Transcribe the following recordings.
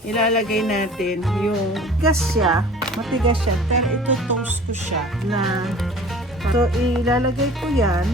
ilalagay natin yung gas siya. Matigas siya. Pero ito toast ko siya na so ilalagay ko yan.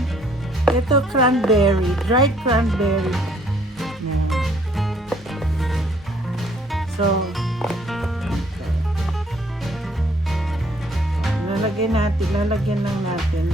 Ito cranberry, dried cranberry. Yan. So lalagyan lang natin.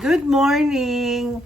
Good morning!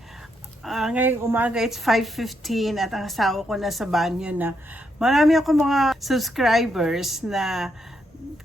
Ngayong umaga, it's 5:15 at ang asawa ko nasa banyo na. Marami ako mga subscribers na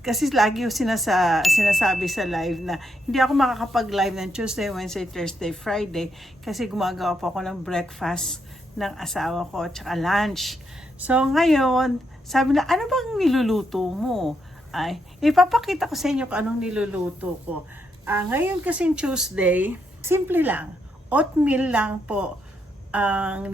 kasi lagi yung sinasabi sa live na hindi ako makakapag-live ng Tuesday, Wednesday, Thursday, Friday kasi gumagawa po ako ng breakfast ng asawa ko at saka lunch. So ngayon, sabi na, ano bang niluluto mo? Ay, ipapakita ko sa inyo kung anong niluluto ko. Ngayon kasing Tuesday, simple lang. Oatmeal lang po ang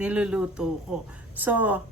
niluluto ko. So,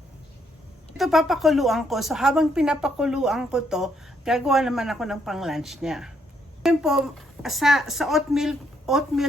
ito papakuluan ko. So, habang pinapakuluan ko to, gagawa naman ako ng pang-lunch niya. Ngayon po, sa oatmeal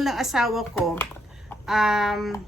ng asawa ko, 1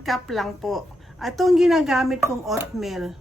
cup lang po. Itong ginagamit kong oatmeal,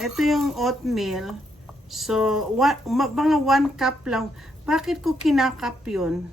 ito yung oatmeal. So, mga 1 cup lang. Bakit ko kinakap yun?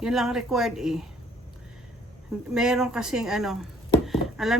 Yun lang required eh. Meron kasing alam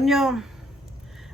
nyo,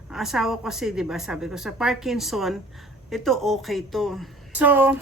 ang asawa ko kasi, diba, sabi ko sa Parkinson, ito okay to. So,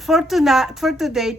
for today,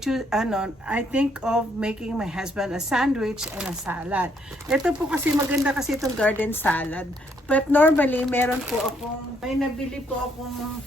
I think of making my husband a sandwich and a salad. Ito po kasi maganda kasi itong garden salad. But normally, meron po akong, may nabili po akong,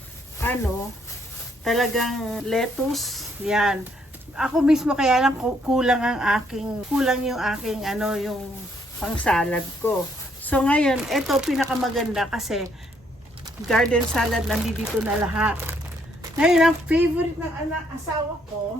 talagang lettuce. Yan. Ako mismo kaya lang kulang yung aking, yung pang salad ko. So ngayon, ito pinakamaganda kasi garden salad nandito na lahat. Ngayon, ang favorite ng asawa ko,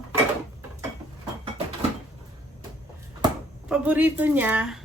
paborito niya,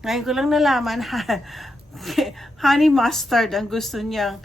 ngayon ko lang nalaman, honey mustard ang gusto niyang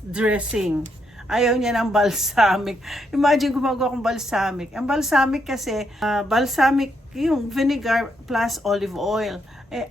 dressing. Ayaw niya ng balsamic. Imagine gumagawa akong balsamic. Ang balsamic kasi, balsamic yung vinegar plus olive oil.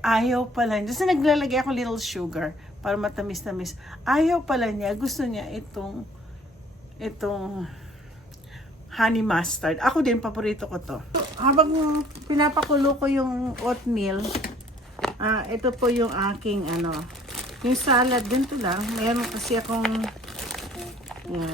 Ayaw pala niya. Kasi naglalagay ako little sugar para matamis-tamis. Ayaw pala niya. Gusto niya itong honey mustard. Ako din, paborito ko to. Habang pinapakulo ko yung oatmeal, ito po yung aking yung salad din to lang. Meron kasi akong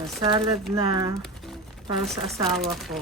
salad na para sa asawa ko.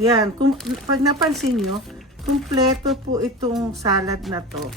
Yan, pag napansin nyo, kumpleto po itong salad na to.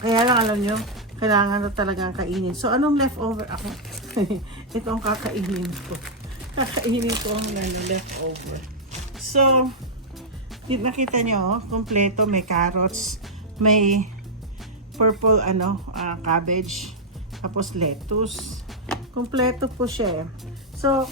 Kaya lang alam nyo, kailangan na talagang kainin. So, anong leftover ako? Ito ang kakainin ko. Kakainin ko ang leftover. So, nakita nyo, kumpleto, may carrots, may purple, cabbage, tapos lettuce. Kumpleto po siya. So,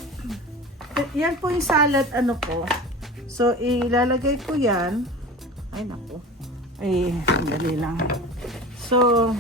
yan po yung salad ko. So, ilalagay ko yan. Ay, naku. Ay, sandali lang. So,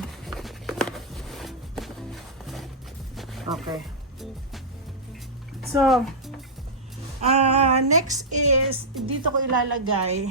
okay. So, next is, dito ko ilalagay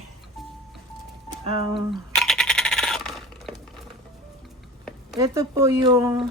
ito po yung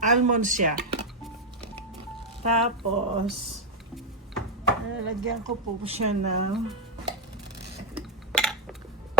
almond siya. Tapos lalagyan ko po siya ng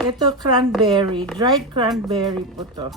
ito cranberry, dried cranberry po to.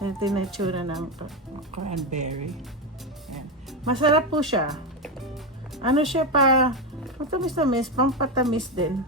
Ito yung itsura ng cranberry. Ayan. Masarap po siya. Siya pa matamis-tamis, pampatamis din.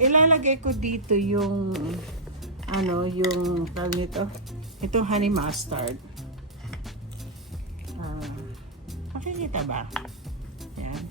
Ilalagay ko dito yung yung tawag nito, itong honey mustard. Makikita ba? Yan.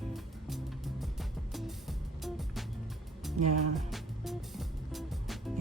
Yan.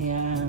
Yan.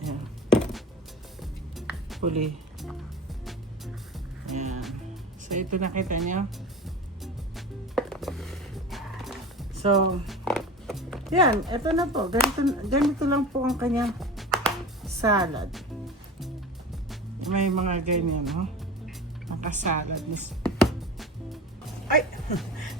Yan. Puli. Yan. So ito nakita nyo. So, yan. Ito na po. Ganito lang po ang kanyang salad. May mga ganyan, no? Nakasalad. Ay!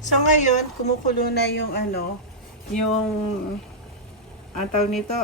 So, ngayon, kumukulo na yung ang tawag nito,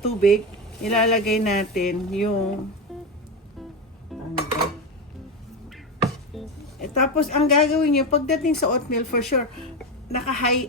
tubig. Ilalagay natin yung tapos, ang gagawin nyo, pagdating sa oatmeal, for sure, naka-high,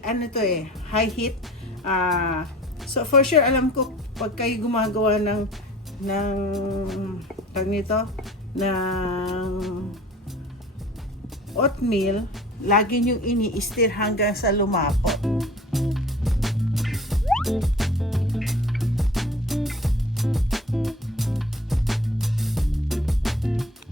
high heat. So, for sure, alam ko, pag kayo gumagawa ng tawag nito, ng oatmeal, lagi nyo ini-stir hanggang sa lumapot.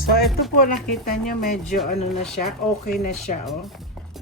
So, ito po, nakita nyo, medyo na siya, okay na siya, oh.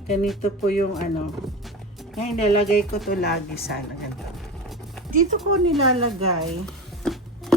Ganito po yung Ngayon, nilalagay ko to lagi sana. Ganito. Dito ko nilalagay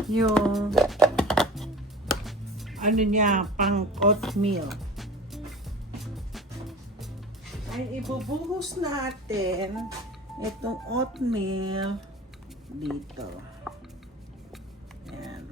yung niya, pang oatmeal. Ay, ibubuhos natin itong oatmeal dito. Yan.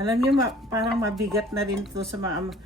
Alam niyo, parang mabigat na rin ito sa mga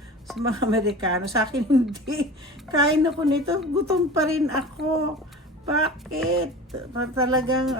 Amerikano. Sa akin, hindi. Kain ako nito, gutom pa rin ako. Bakit? Talagang,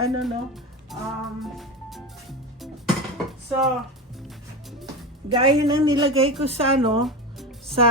so, gaya ng nilagay ko sa, sa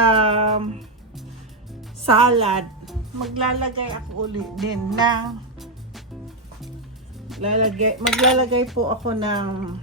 salad, maglalagay ako ulit din ng, maglalagay po ako ng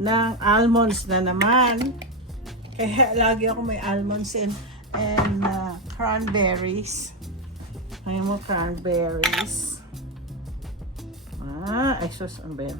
ng almonds na naman. Kaya lagi ako may almonds and cranberries. Ngayon mo cranberries. Ay sus, ang ben.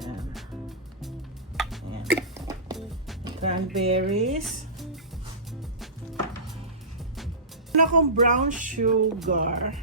Ayan. Ayan. Cranberries. Ano akong brown sugar.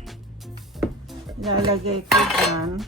Lalagay ko dyan.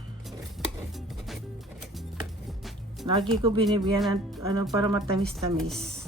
Lagi ko binibigyan ng para matamis-tamis.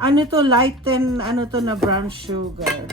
To lighten na brown sugar.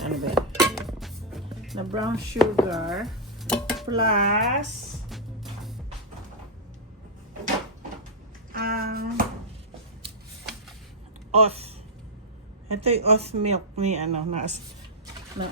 Ano ba? Na brown sugar plus oat. Ito yung oat milk ni ng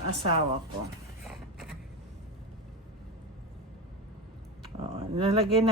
asawa ko. Lalagyan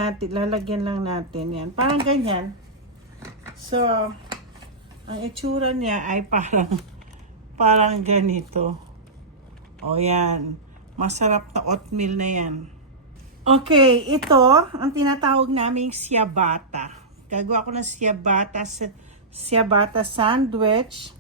lang natin yan. Parang ganyan. So, ang itsura niya ay parang ganito. O yan. Masarap na oatmeal na yan. Okay, ito ang tinatawag naming ciabatta. Gagawa ko ng ciabatta sandwich.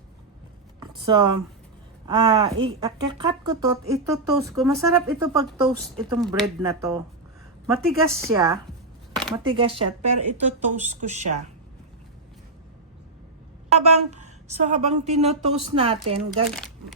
So, cut ko to. Ito toast ko. Masarap ito pag toast itong bread na to. Matigas siya, pero ito toast ko siya. Habang tino-toast natin,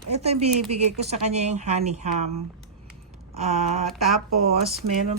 ito yung binibigay ko sa kanya yung honey ham. Tapos, meron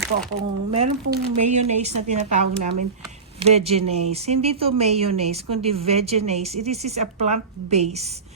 pong mayonnaise na tinatawag namin Vegenaise. Hindi to mayonnaise, kundi Vegenaise. This is a plant-based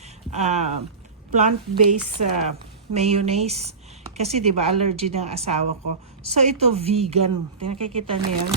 mayonnaise. Kasi 'di ba allergy ng asawa ko. So ito vegan. Nakikita niyo 'yan.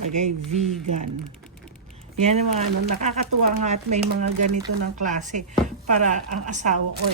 Lagay vegan. Yan ang mga nakakatuwa nga at may mga ganito ng klase para ang asawa ko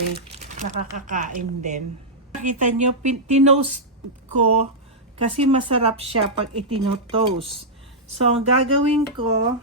nakakakain din. Nakita niyo tinoast ko kasi masarap siya pag itino-toast. So ang gagawin ko,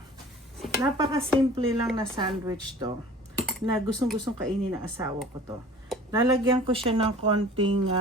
napaka-simple lang na sandwich to na gustong-gustong kainin ng asawa ko to. Lalagyan ko siya ng konting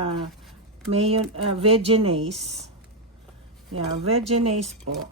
Vegenaise. Yeah, Vegenaise po.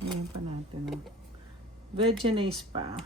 Ngayon pa natin. Vegenaise pa.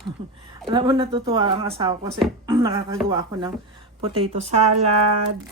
Alam mo, natutuwa ang asawa ko kasi nakakagawa ako ng potato salad.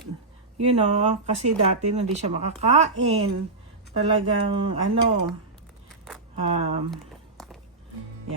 Kasi dati hindi siya makakain. Talagang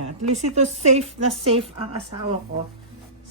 at least ito safe ang asawa ko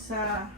sa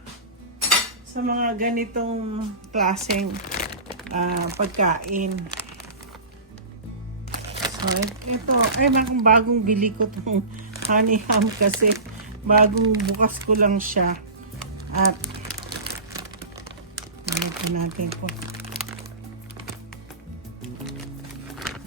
mga ganitong klaseng pagkain. So, Oh, ito, ay makang bagong bili ko tong honey ham kasi bagong bukas ko lang siya. At ito natin po.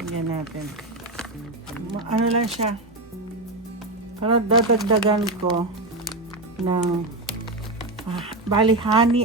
Tingnan natin. Ano lang siya. Para dadagdagan ko ng bali honey.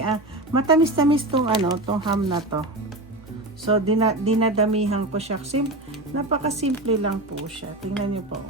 Matamis-tamis tong tong ham na to. So dinadamihan ko siya. Kasi napaka-simple lang po siya. Tingnan niyo po.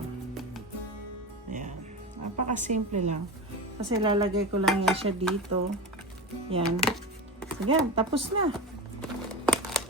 Ayan. Napaka-simple lang. Kasi lalagay ko lang yan siya dito. Yan. Ayan. Tapos na.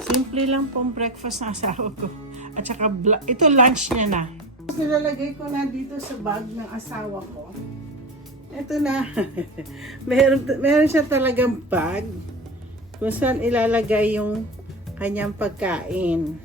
Simple lang pong breakfast ng asawa ko. At saka, ito lunch niya na. Nilalagay ko na dito sa bag ng asawa ko. Ito na. meron siya talagang bag kung saan ilalagay yung kanyang pagkain.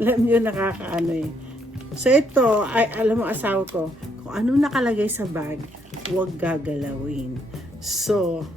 Alam niyo, nakakaano eh. So ito, ay alam mo asawa ko, kung ano nakalagay sa bag, huwag gagalawin. So,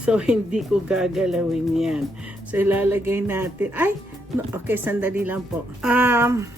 so hindi ko gagalawin yan. So ilalagay natin. Ay, no, okay, sandali lang po. Alam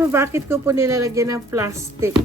mo bakit ko po nilalagyan ng plastic?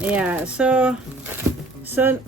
Yeah, so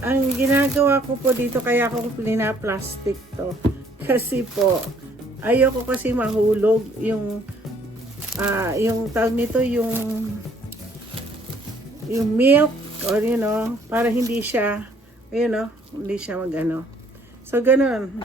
ang ginagawa ko po dito, kaya ako pina-plastic to. Kasi po, ayoko kasi mahulog yung tawag nito, yung milk, or para hindi siya, hindi siya magano. So, ganun.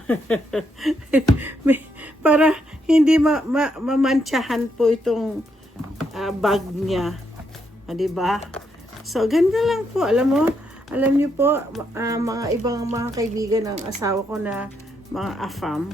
Para hindi mamantsahan po itong bag niya. Diba? So, ganda lang po. Alam niyo po, mga ibang mga kaibigan ng asawa ko na mga AFAM,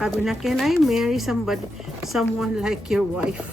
sabi na, can I marry someone like your wife?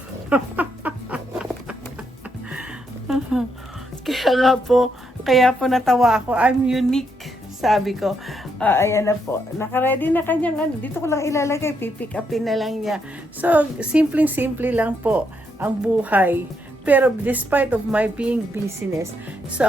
Kaya po natawa ako. I'm unique, sabi ko. Ayan na po. Nakaready na kanyang dito ko lang ilalagay, pipick upin na lang niya. So, simpleng-simple lang po ang buhay. Pero despite of my being business, so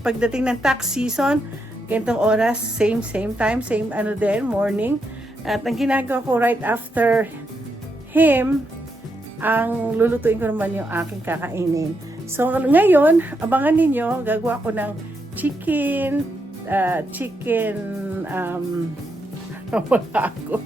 pagdating ng tax season, ganitong oras, same time, same morning. At ang ginagawa ko right after him, ang lulutuin ko naman yung aking kakainin. So ngayon, abangan ninyo, gagawa ko ng chicken wala ako.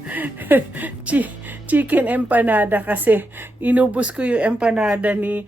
Chicken empanada kasi inubos ko yung empanada ni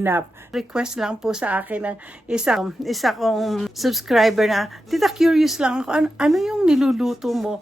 Nap. Request lang po sa akin ng isa kong subscriber na, Tita, curious lang ako, ano yung niluluto mo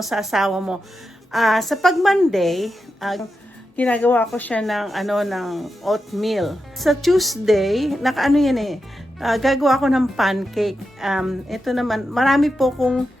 sa asawa mo? Sa pag Monday, ginagawa ko siya ng oatmeal. Sa Tuesday, gagawa ko ng pancake. Ito naman, marami po akong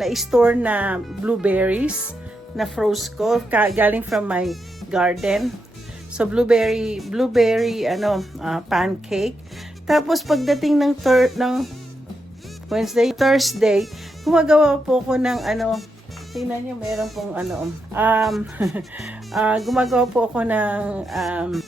na-store na blueberries na froze ko galing from my garden. So blueberry pancake. Tapos pagdating ng Thursday, gumagawa po ako ng tingnan niyo, meron pong gumagawa po ako ng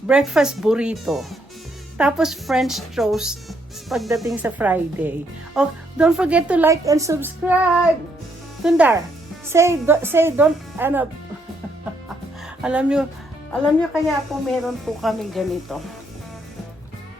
breakfast burrito. Tapos French toast pagdating sa Friday. Oh, don't forget to like and subscribe. Tundar, say don't alam nyo kaya po meron po kami ganito.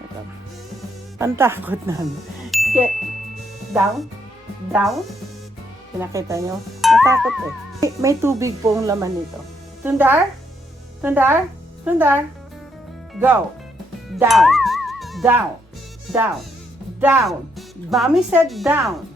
Ito. Pantakot namin. Get down. Pinakita nyo? Natakot eh. May tubig po ang laman nito. Tundar. Go. Down. Mommy said down.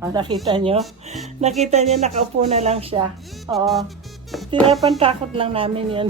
Oh, nakita nyo? Nakaupo na lang siya. Oo. Pinapantakot lang namin yun.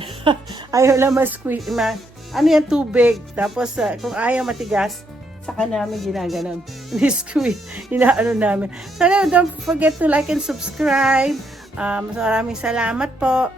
Ayaw lang ma-squeeze. Yan, tubig. Tapos, kung ayaw matigas, saka namin ginaganon. Ni-squeeze. Namin. So, don't forget to like and subscribe. Maraming salamat po.